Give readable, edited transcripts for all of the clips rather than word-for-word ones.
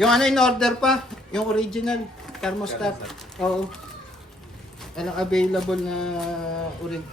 Yung ano in order pa, yung original thermostat. Oo. Anong available na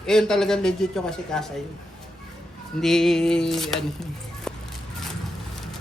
yun talagang legit yung kasi kasa yun. Hindi ano.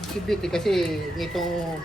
Sibit kasi nitong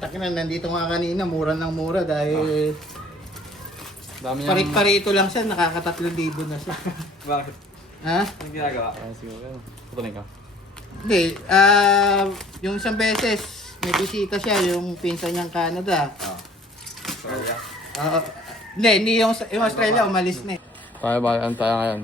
takinan nandito nga kanina mura ng mura dahil Dami niyang... parit-parito lang siya, nakaka-3,000 na siya. Bakit? Ha? Anong ginagawa? Siguro. Putuloy ka. Hindi, yung isang beses may bisita siya, yung pinsan niyang Canada. Australia. Hindi yung Australia, umalis na eh. Tayo ba? Ano tayo ngayon?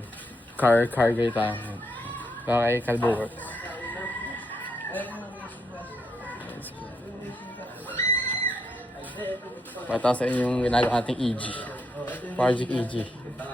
Car guy tayo. Tayo kay Calvo Works. Pata sa inyo yung ginagawa ating EG. Project EG.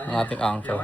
Ang ating anchor.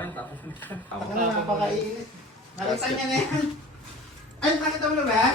Ano na, napakainit. Nakita niya na yan. Ay, nakita mo na ba yan?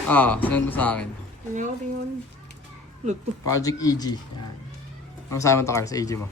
Nandun sa akin. Tingnan. Luto. Project EG. Yan. Ano sa mo to, Carl, sa EG mo?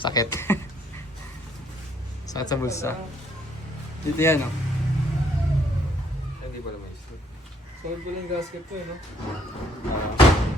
Sakit. Sakit sa bulsa. Dito yan, no? Hindi pala may slip. Solid ko lang yung gasket ko eh, no?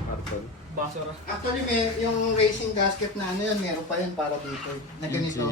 Carton. Basura. Actually, may yung racing gasket na ano yun, meron pa yun para dito. Na ganito.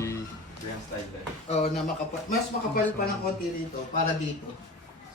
Yung style din. Oo, na mas makapal pa ng konti dito, para dito.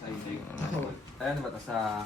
Sa intake. Ayan ba ito sa...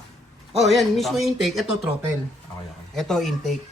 Oh, yan, mismo intake. Ito throttle. Okay. Ito intake.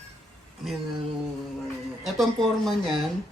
Yan, itong forma niyan,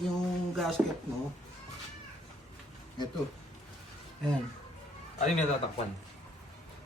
yung gasket mo. Ito. Ayan. Ano yung natatakpan?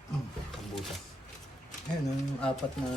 Mm. Ang butas. Ayan, yung apat na...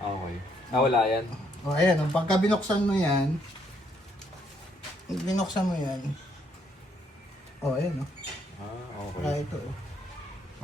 Okay. Wala yan. O, ayan, pagka binuksan mo yan, o, ayan, o. Okay. Kaya ito, o.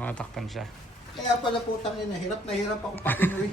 Makatakpan siya. Kaya pala putang ina, hirap na hirap ako patinuin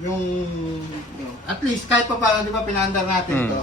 yung at least kahit pa paano, di ba, pinaandar natin ito.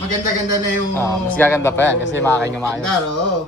Maganda-ganda na yung... Mas gaganda pa yan kasi makakain yung maayos. Claro, oo.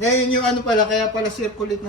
Ngayon yung ano pala, kaya pala circulate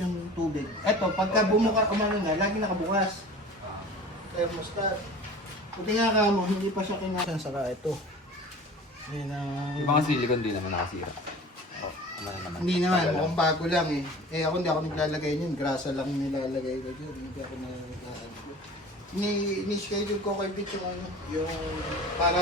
yung tubig. Eto, pagka bumuka, umano na, lagi nakabukas. Thermostat. Puti nga ka mo, hindi pa siya kinasan. Saka ito. Yan ang... Yung mga silicone din naman nakasira. Naman. Hindi naman, mukhang bago lang eh. Ako hindi ako naglalagay niyan, grasa lang nilalagay ko dyan. Hindi ako naglalagay. Ni-schedule ko kay Pitch yung ano, yung para...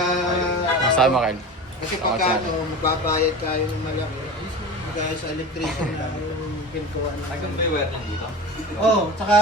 Masama kayo. Kasi pagka magbabayad kayo ng malaki, magaya sa electrician na yung pinkuha na. Nagkang may wire lang dito? Oo, tsaka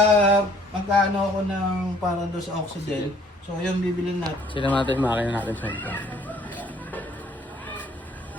magkano ako ng para doon sa oxygen. So yung bibilin natin. Sila natin yung makina natin sa ito.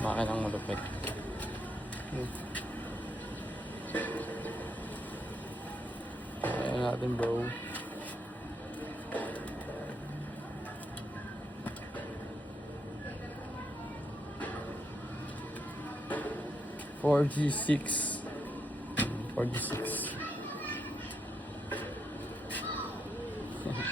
Makina ang malupit. Ayan natin, bro. G6.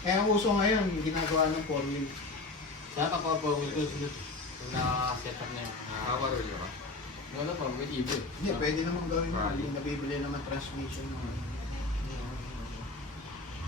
Kaya ang uso ngayon, ginagawa ng 4-wheel. Kaya pa po ito kung na-setup na yun. Nakaparol ka? Wala pa, may ibo. Hindi, pwede naman gawin mo. Hindi nabibili naman transmission mo.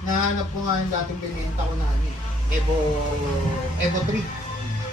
Nahanap ko nga yung dating binenta ko na ano, Evo 3.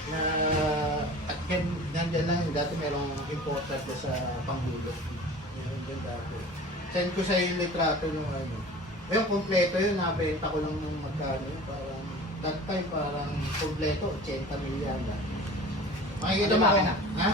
Na at nandiyan lang yung dati merong importer ko sa Pangulo. Meron din dati. Send ko sa yung litrato ng ano. Yung kompleto yun, nabenta ko lang ng magkano yun. Parang, that time parang kompleto, 80 milyan na. Makikita mo Ano, ko, ha?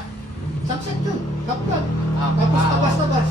Subset yun, kaplat. Ah, Tapos tabas-tabas.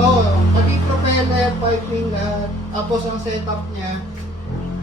Oo, pati propeller, piping, lahat. Tapos ang setup niya,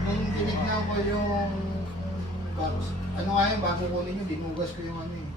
nung tinignan ko yung box, ano nga yun, bago kunin yun, dinugas ko yung ano yung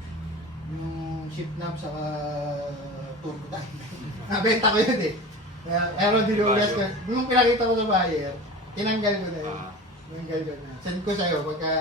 shift knob saka turbo tank. Nabenta ko yun eh. Pero dinugas ko. Nung pinakita ko sa buyer, tinanggal ko na yun. Tinanggal ko na. Send ko sa'yo pagka...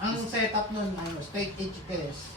Ang setup nun, straight HPS.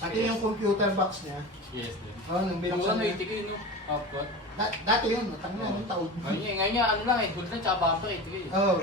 Pati yung computer box niya. Yes, din. Nung binuksan niya. Tigil, no? Output. Dati yun, matang na, nung taon. Ngayon nga, ano lang eh, hood lang tsaka bumper eh, tigil. Oo.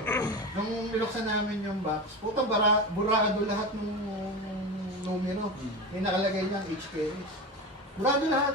Nung binuksan namin yung box, puto burado lahat ng numero. May nakalagay niyan, HPS. Burado lahat.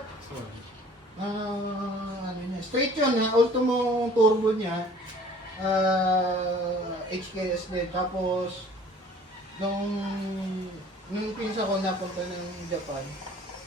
Ano niya, straight yun, ultimo turbo niya. HKS din. Tapos, nung Nung pinsa ko napunta ng Japan,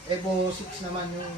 Evo 6 naman yung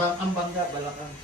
ang bangga, Balakang.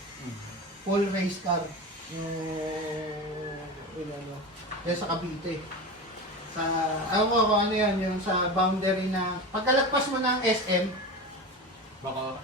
Full race car. Yung ano, yan sa Cavite. Sa, ako ko kung ano yan, yung sa boundary na, pagkalagpas mo ng SM, Baka,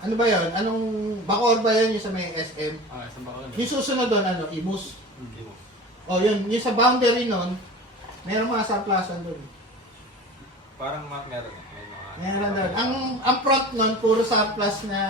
ano ba yun? Anong, Bacoor ba yun yung sa may SM? isang baka lang. Yung susunod doon, ano, Imus. Hindi mo. O yun, yung sa boundary nun, meron mga surplusan doon. Parang meron eh. May mga... Meron doon. Ang front nun, puro surplus na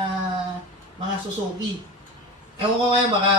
mga Suzuki. Ewan ko ngayon, baka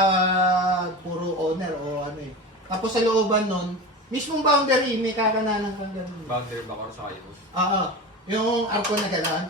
puro owner o ano eh. Tapos sa looban nun, mismong boundary, may kakananan kang ganun. Boundary Bacor sa kayo. Oo. Yung arko na gano'n.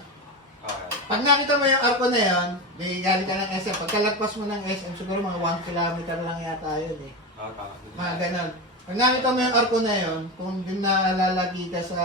Okay. Pag nakita mo yung arko na yun, may galing ka ng SM. Pagkalagpas mo ng SM, siguro mga 1 kilometer lang yata yun eh. Tama. Mga gano'n. Pag nakita mo yung arko na yun, kung din nalalagi ka sa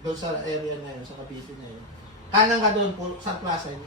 doon sa area na yun, sa Cavite na yun, kanan ka doon, sa plaza yun.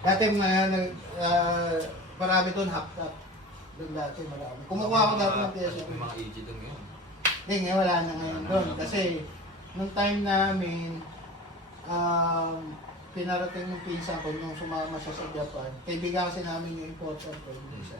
Dati marami doon, half-top. Doon dati marami. Kumukuha ako dati ng TSO. May mga AG doon ngayon. Hindi, wala na ngayon doon. Kasi, nung time namin, pinarating ng pinsan ko nung sumama siya sa Japan. Kaibigan kasi namin yung importer ko. Yung isa.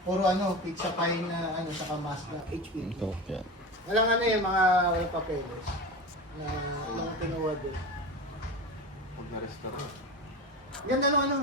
Puro ano, pizza pie na ano, saka Mazda, HP. Ito, yan. Walang ano yung mga walang papeles na lang kinuha doon. Huwag na restaurant. Ganda no, ano,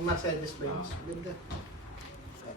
Mercedes-Benz. Ganda.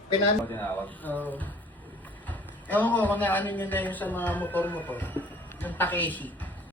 Pinan... Tinawag. Ewan ko kung ano nyo na yung sa mga motor-motor. Yung Takeshi.